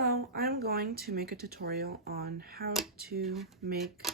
Hello, I'm going to make a tutorial on how to make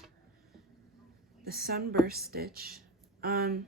the sunburst stitch. Hopefully,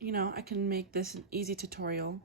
I can make this an easy tutorial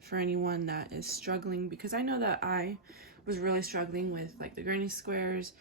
for anyone that is struggling, because I know that I was really struggling with like the granny squares,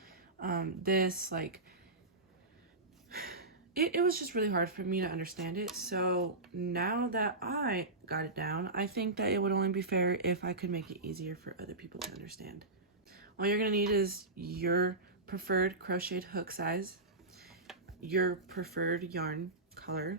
it was just really hard for me to understand it. So now that I got it down, I think that it would only be fair if I could make it easier for other people to understand. All you're gonna need is your preferred crocheted hook size, your preferred yarn color.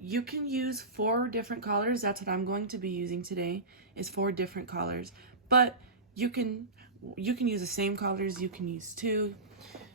You can use 4 different colors. That's what I'm going to be using today, is 4 different colors. But you can use the same colors, you can use 2.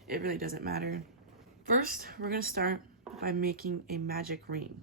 It really doesn't matter. First, we're going to start by making a magic ring.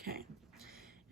Okay,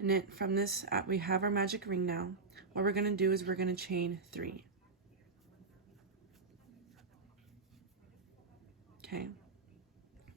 and then from this, we have our magic ring now. What we're going to do is we're going to chain 3. Okay,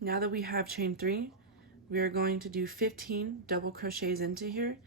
now that we have chain 3, we are going to do 15 double crochets into here.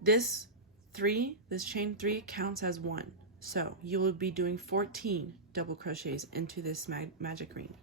This chain 3 counts as 1. So you will be doing 14 double crochets into this magic ring.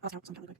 I'll count some really quick.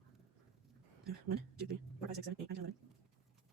1, 2, 3, 4, 5, 6, 7, 8, 9, 10, 11, 12,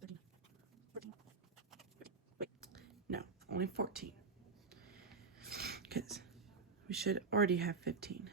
13, 14, 15. Wait, no, only 14. Because we should already have 15.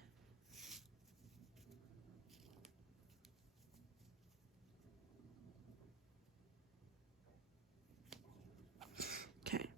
Okay.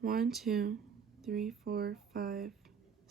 1, 2, 3, 4, 5,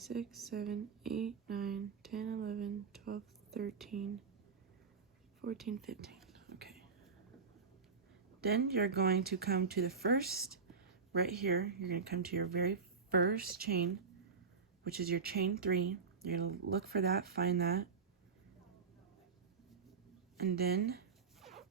6, 7, 8, 9, 10, 11, 12, 13, 14, 15. Okay. Then you're going to come to the first, right here, you're going to come to your very first chain, which is your chain 3. You're going to look for that, find that. And then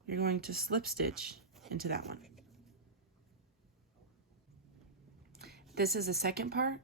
you're going to slip stitch into that one. This is the second part.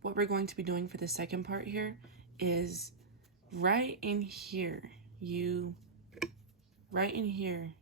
What we're going to be doing for the second part here is right in here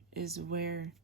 is where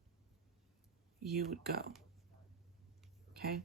you would go. Okay,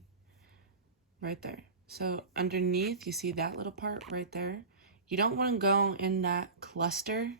right there. So underneath, you see that little part right there. You don't want to go in that cluster,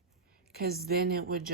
because then it would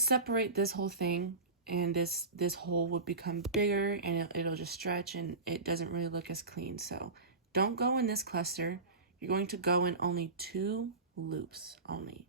separate this whole thing, and this hole would become bigger, and it'll just stretch, and it doesn't really look as clean. So don't go in this cluster. You're going to go in only 2 loops only.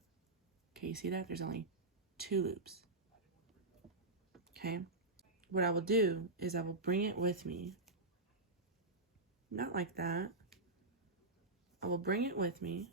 Okay, you see that? There's only 2 loops. Okay, what I will do is I will bring it with me. Not like that. I will bring it with me,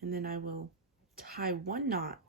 and then I will tie 1 knot.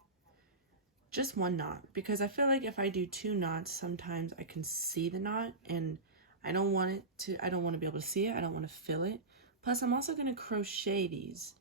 Just 1 knot, because I feel like if I do 2 knots, sometimes I can see the knot, and I don't want to be able to see it. I don't want to feel it. Plus, I'm also going to crochet these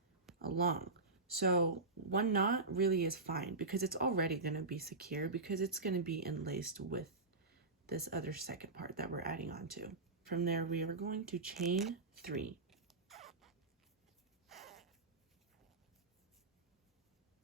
along. So 1 knot really is fine, because it's already going to be secure, because it's going to be enlaced with this other second part that we're adding on to. From there, we are going to chain 3.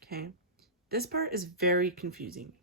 Okay. This part is very confusing.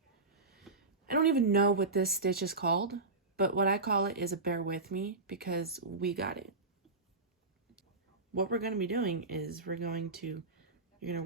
I don't even know what this stitch is called, but what I call it is a bear with me, because we got it. What we're going to be doing is you're going to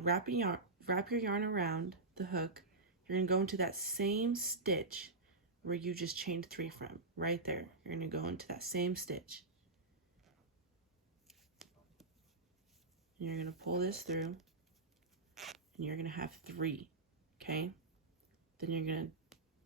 wrap your yarn around the hook. You're going to go into that same stitch where you just chained 3 from, right there. You're going to go into that same stitch. And you're going to pull this through. and you're gonna have 3, okay? Then you're gonna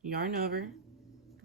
yarn over,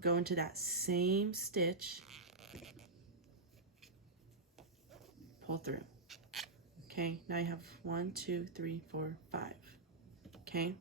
go into that same stitch, pull through. Okay, now you have 1, 2, 3, 4, 5. Okay,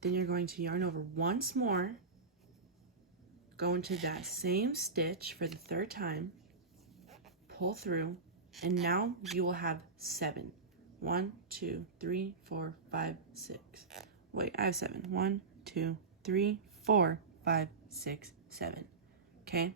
then you're going to yarn over once more, go into that same stitch for the 3rd time, pull through, and now you will have 7. 1, 2, 3, 4, 5, 6. Wait, I have 7. 1, 2, 3, 4, 5, 6, 7. Okay,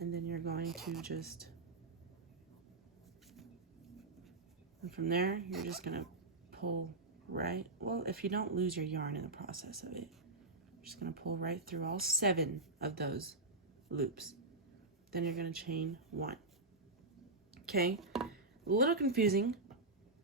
and then you're going to just, and from there you're just gonna pull right, well, if you don't lose your yarn in the process of it, you're just gonna pull right through all 7 of those loops. Then you're gonna chain 1. Okay, a little confusing,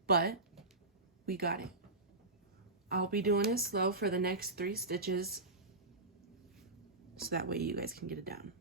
but we got it. I'll be doing it slow for the next 3 stitches so that way you guys can get it down.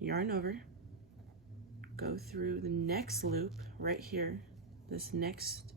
Yarn over, go through the next loop right here, this next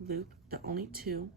loop, the only 2.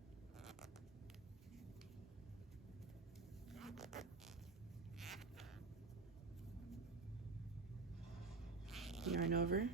Yarn over,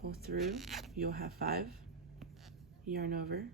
pull through, you'll have 5. Yarn over,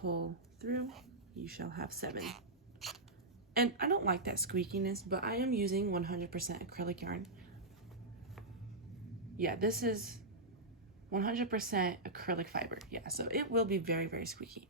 pull through, you shall have 7. And I don't like that squeakiness, but I am using 100% acrylic yarn. Yeah, this is 100% acrylic fiber. Yeah, so it will be very, very squeaky.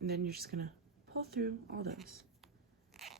And then you're just gonna pull through all those.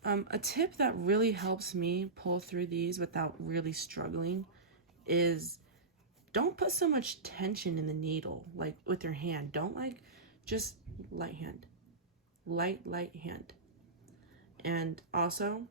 A tip that really helps me pull through these without really struggling is don't put so much tension in the needle, like with your hand. Don't like, just light hand. Light hand. And also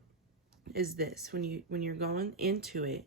is this, when you're going into it,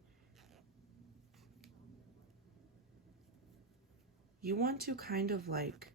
you want to kind of like,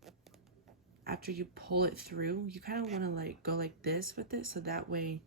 after you pull it through, you kind of want to like go like this with it, so that way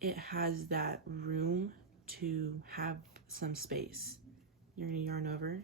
it has that room to have some space. You're gonna yarn over,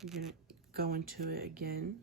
you're gonna go into it again,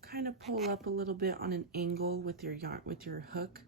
kind of pull up a little bit on an angle with your yarn, with your hook,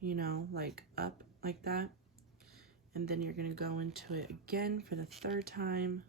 you know, like up like that, and then you're gonna go into it again for the 3rd time,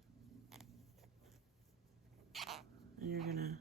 and you're gonna,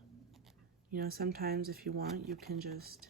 you know, sometimes if you want, you can just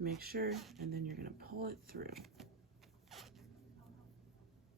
make sure, and then you're gonna pull it through.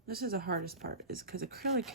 This is the hardest part, is because acrylic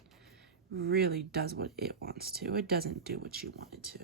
really does what it wants to. It doesn't do what you want it to.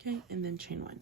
Okay, and then chain 1.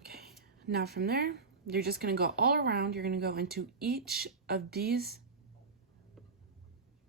Okay, now from there, you're just gonna go all around. You're gonna go into each of these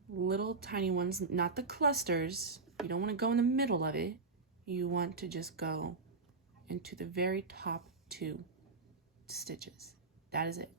little tiny ones, not the clusters. You don't want to go in the middle of it. You want to just go into the very top 2 stitches. That is it.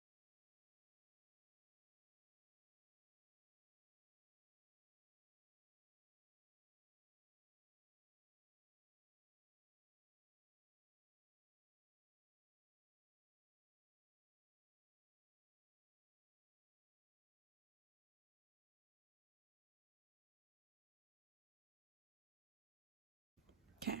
Okay,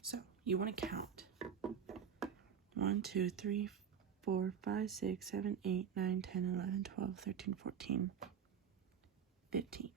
so you want to count 1, 2, 3, 4, 5, 6, 7, 8, 9, 10, 11, 12, 13, 14, 15.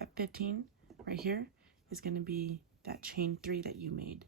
At 15, right here, is going to be that chain 3 that you made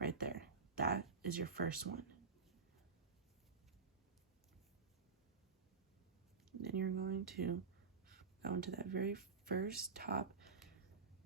right there. That is your first one. Then you're going to go into that very first top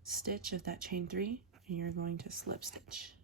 stitch of that chain 3, and you're going to slip stitch.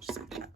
Just like that.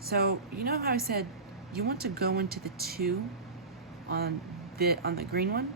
So you know how I said you want to go into the 2 on the green one?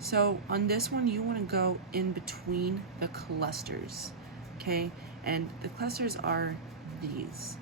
So on this one you want to go in between the clusters, okay? And the clusters are these.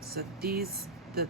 So these, the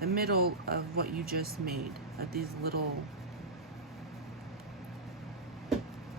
middle of what you just made, of these little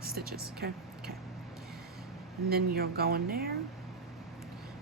stitches, okay? Okay. And then you'll go in there.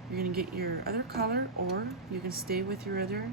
You're gonna get your other color, or you can stay with your other.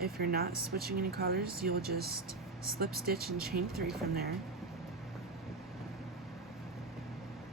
If you're not switching any colors, you'll just slip stitch and chain 3 from there.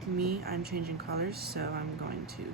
Me, I'm changing colors, so I'm going to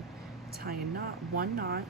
tie a knot, 1 knot.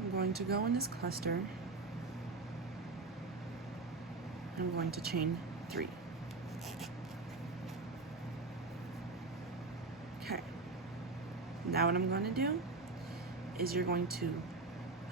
I'm going to go in this cluster. I'm going to chain 3. Okay. Now what I'm going to do is you're going to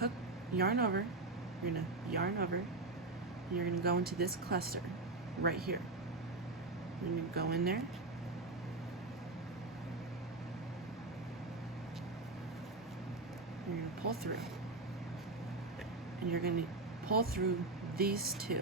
hook, yarn over, you're going to yarn over, and you're going to go into this cluster right here. You're going to go in there. You're going to pull through. And you're going to pull through these 2.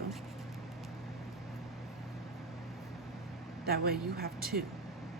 That way you have 2.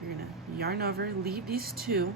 You're going to yarn over, leave these 2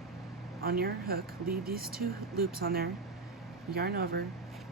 on your hook, leave these 2 loops on there, yarn over,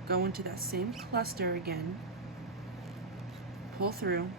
go into that same cluster again, pull through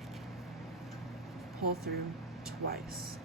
twice.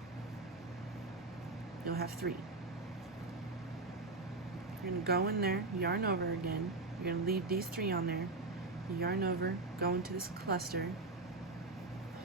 You'll have 3. You're going to go in there, yarn over again, you're going to leave these 3 on there, yarn over, go into this cluster,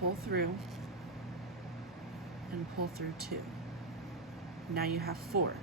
pull through, and pull through 2. Now you have 4.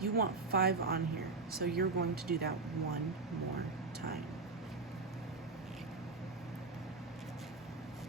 You want 5 on here, so you're going to do that 1 more time.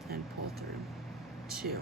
And pull through 2.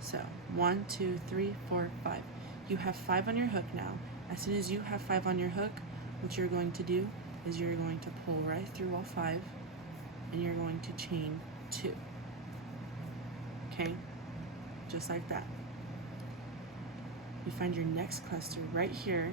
So 1, 2, 3, 4, 5. You have 5 on your hook now. As soon as you have 5 on your hook, what you're going to do is you're going to pull right through all 5, and you're going to chain 2. Okay? Just like that. You find your next cluster right here.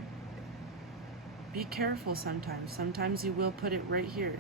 Be careful sometimes. Sometimes you will put it right here,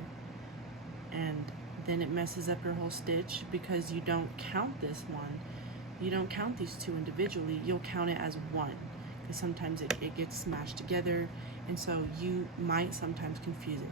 and then it messes up your whole stitch because you don't count this one. You don't count these 2 individually. You'll count it as 1 because sometimes it gets smashed together, and so you might sometimes confuse it.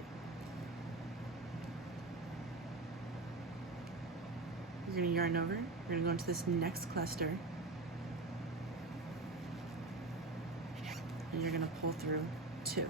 You're going to yarn over. You're going to go into this next cluster, and you're going to pull through 2,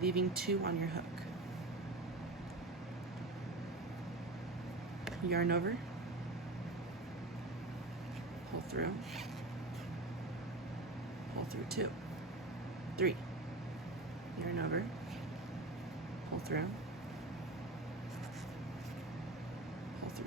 leaving 2 on your hook. Yarn over, pull through 2, 3, yarn over, pull through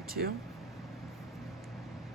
2,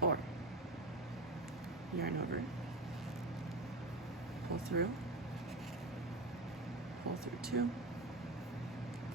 4, yarn over, pull through 2,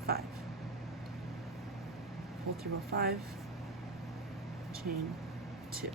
5, pull through a 5, chain 2.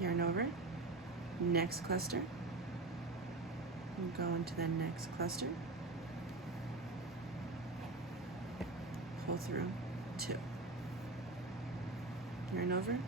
Yarn over, next cluster, and go into the next cluster, pull through 2, yarn over,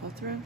pull through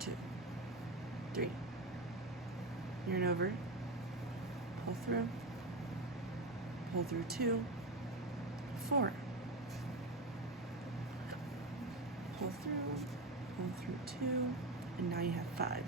2, 3, yarn over, pull through 2, 4, pull through 2, and now you have 5.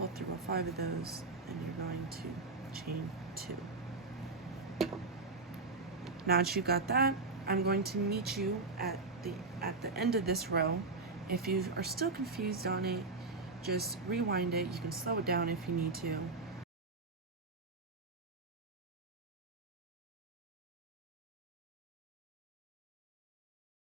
pull through all 5 of those, and you're going to chain 2. Now that you got that, I'm going to meet you at the end of this row. If you are still confused on it, just rewind it. You can slow it down if you need to.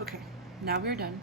Okay, now we're done.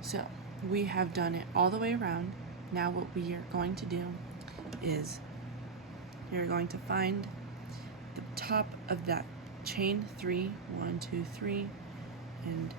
So we have done it all the way around. Now what we are going to do is you're going to find the top of that chain 3, 1, 2, 3, and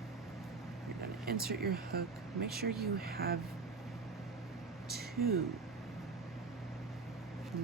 you're going to insert your hook. Make sure you have 2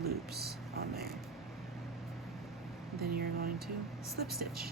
loops on there. Then you're going to slip stitch.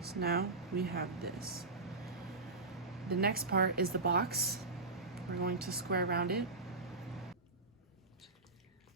So now we have this. The next part is the box. We're going to square around it.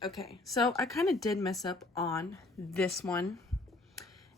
Okay, so I kind of did mess up on this one,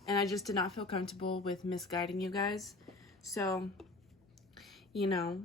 and I just did not feel comfortable with misguiding you guys. So, you know,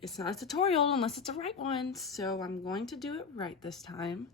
it's not a tutorial unless it's a right one, so I'm going to do it right this time.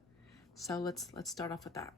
So let's start off with that.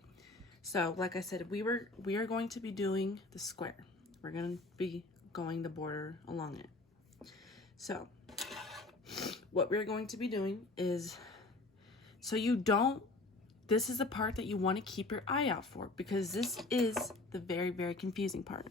So like I said, we are going to be doing the square. We're going to be going the border along it. So what we're going to be doing is, so you don't, this is the part that you want to keep your eye out for, because this is the very, very confusing part,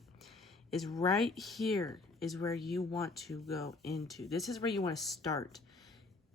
is right here is where you want to go into. This is where you want to start.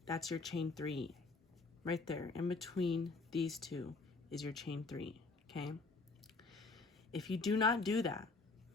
That's your chain 3 right there. In between these two is your chain 3, okay? If you do not do that,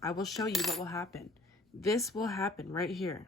I will show you what will happen. This will happen right here.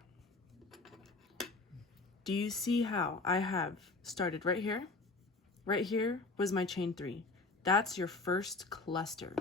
Do you see how I have started right here? Right here was my chain 3. That's your first cluster.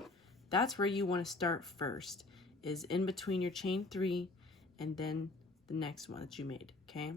That's where you want to start first, is in between your chain 3 and then the next one that you made, okay?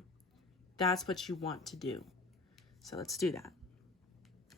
That's what you want to do. So let's do that.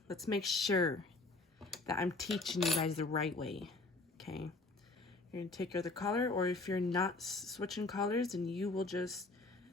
Let's make sure that I'm teaching you guys the right way, okay? You're gonna take your other color, or if you're not switching colors, then you will just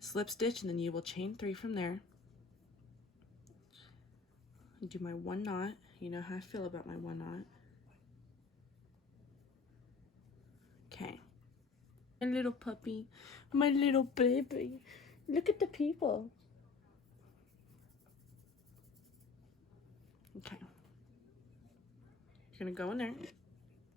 slip stitch and then you will chain 3 from there. Do my 1 knot. You know how I feel about my 1 knot. Okay. My little puppy, my little baby. Look at the people. Okay. You're gonna go in there.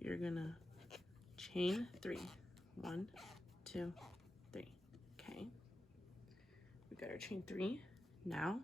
You're gonna chain 3. 1, 2, 3. Okay. We got our chain 3. Now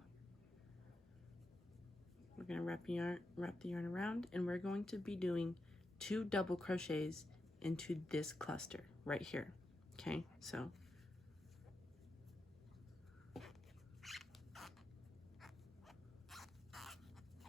we're gonna wrap the yarn around, and we're going to be doing 2 double crochets into this cluster right here. Okay, so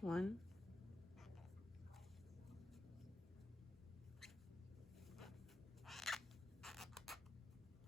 1,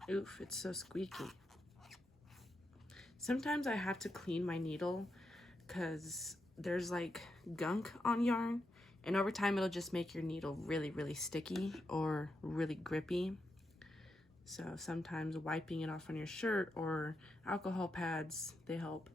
oof, it's so squeaky. Sometimes I have to clean my needle because there's like gunk on yarn, and over time it'll just make your needle really, really sticky or really grippy. So sometimes wiping it off on your shirt or alcohol pads, they help.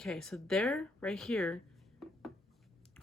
Okay, so there, right here,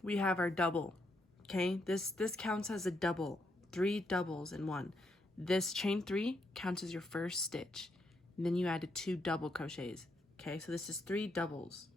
we have our double. Okay, this counts as a double, 3 doubles in one. This chain 3 counts as your first stitch, and then you added 2 double crochets. Okay, so this is 3 doubles.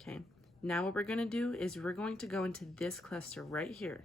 Okay, now what we're going to do is we're going to go into this cluster right here,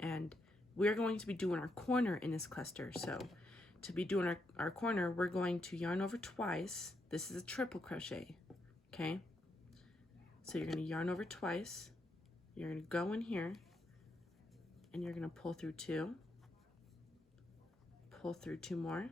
and we're going to be doing our corner in this cluster. So to be doing our corner, we're going to yarn over twice. This is a triple crochet. Okay, so you're going to yarn over twice, you're going to go in here, and you're going to pull through 2, pull through 2 more,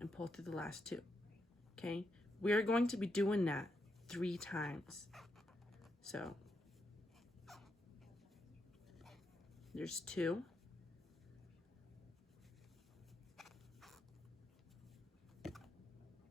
and pull through the last 2. Okay, we are going to be doing that 3 times. So there's 2,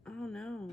oh no,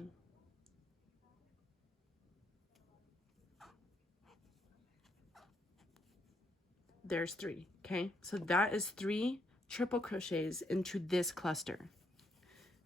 there's 3. Okay, so that is 3 triple crochets into this cluster.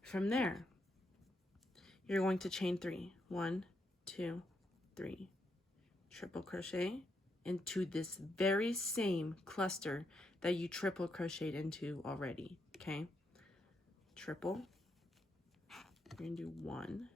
From there, you're going to chain 3, 1, 2, 3, triple crochet into this very same cluster that you triple crocheted into already. Okay, triple, you're gonna do 1,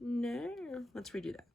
no, let's redo that.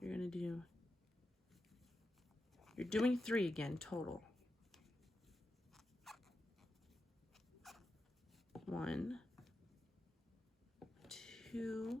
You're gonna do, you're doing 3 again total. 1, 2,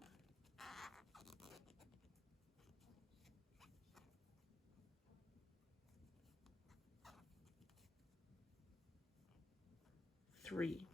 3.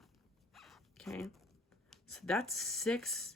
Okay, so that's 6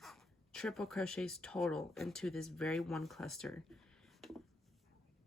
triple crochets total into this very one cluster.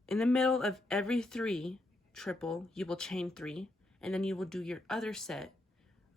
In the middle of every 3 triple, you will chain 3, and then you will do your other set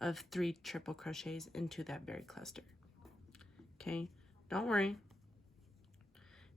of 3 triple crochets into that very cluster. Okay, don't worry.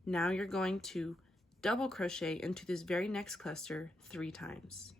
Now you're going to double crochet into this very next cluster 3 times.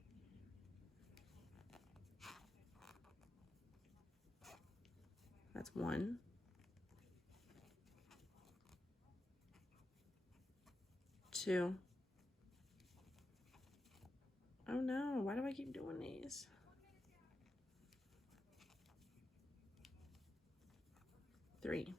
That's 1, 2. Oh no, why do I keep doing these? 3.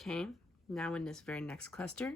Okay, now in this very next cluster,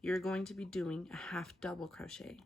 you're going to be doing a half double crochet,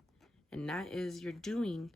and that is you're doing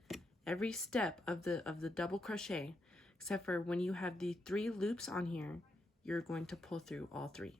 every step of the double crochet, except for when you have the 3 loops on here, you're going to pull through all 3.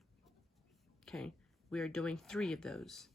Okay, we are doing 3 of those.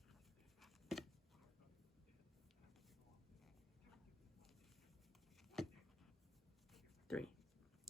Three.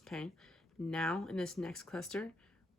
Okay, now in this next cluster,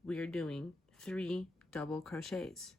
we are doing 3 double crochets.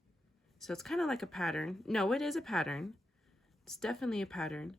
So it's kind of like a pattern. No, it is a pattern. It's definitely a pattern.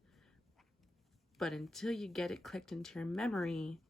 But until you get it clicked into your memory,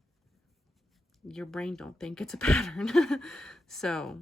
your brain don't think it's a pattern. So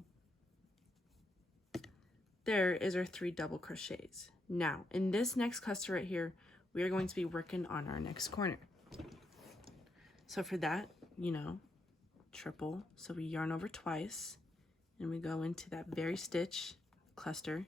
there is our 3 double crochets. Now, in this next cluster right here, we are going to be working on our next corner. So for that, you know, triple. So we yarn over twice, and we go into that very stitch cluster.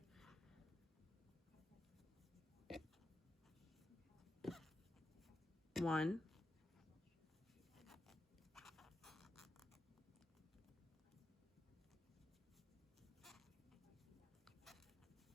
One,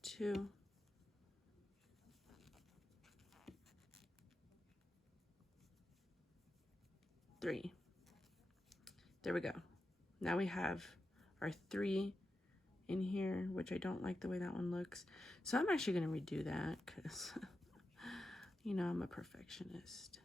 2, 3. There we go. Now we have our 3 in here, which I don't like the way that one looks. So I'm actually going to redo that because, you know, I'm a perfectionist.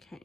Okay.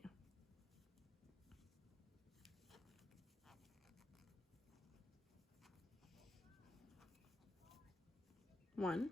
1.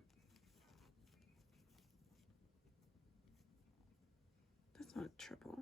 That's not a triple.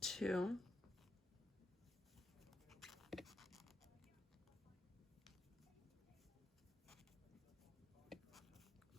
2.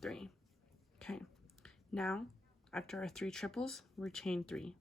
3. Okay. Now, after our 3 triples, we're chain 3.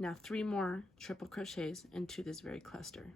Now 3 more triple crochets into this very cluster.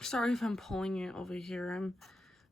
Sorry if I'm pulling it over here. I'm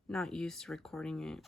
not used to recording it.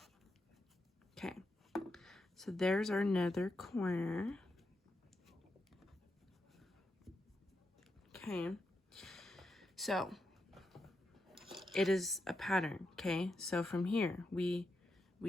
Okay. So there's our nether corner. Okay. So it is a pattern, okay? So from here, we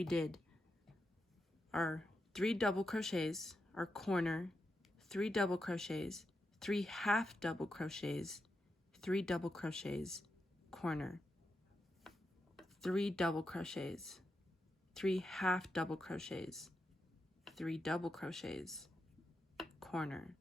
did our 3 double crochets, our corner, 3 double crochets, 3 half double crochets, 3 double crochets, corner, 3 double crochets, 3 half double crochets, 3 double crochets, corner,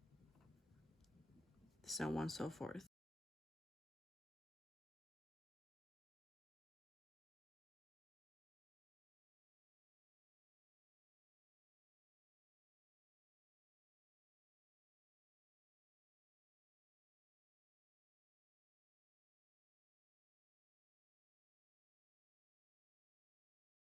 so on and so forth.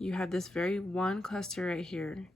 You have this very one cluster right here.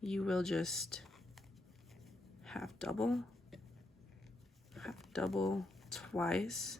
You will just half double twice,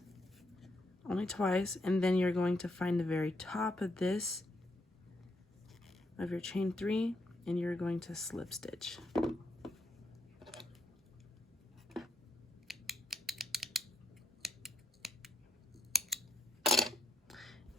only twice, and then you're going to find the very top of this, of your chain 3, and you're going to slip stitch.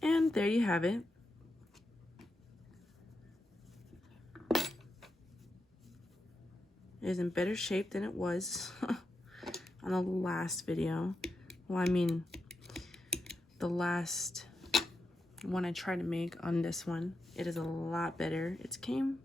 And there you have it. It is in better shape than it was on the last video. Well, I mean, the last one I tried to make on this one. It is a lot better. It came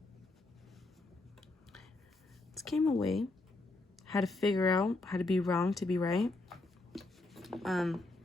away. Had to figure out how to be wrong to be right.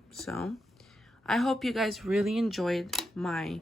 So I hope you guys really enjoyed my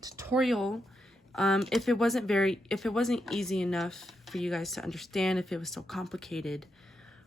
tutorial. If it wasn't easy enough for you guys to understand, if it was so complicated,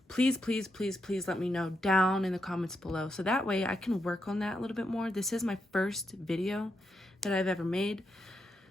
please, please, please, please let me know down in the comments below. So that way I can work on that a little bit more. This is my first video that I've ever made.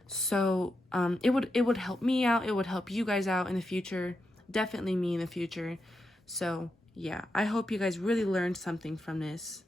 So it would help me out. It would help you guys out in the future. Definitely me in the future. So yeah, I hope you guys really learned something from this.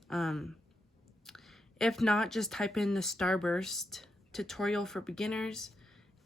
If not, just type in the Starburst tutorial for beginners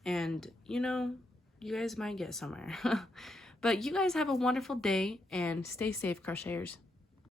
and, you know, you guys might get somewhere. But you guys have a wonderful day and stay safe, crocheters.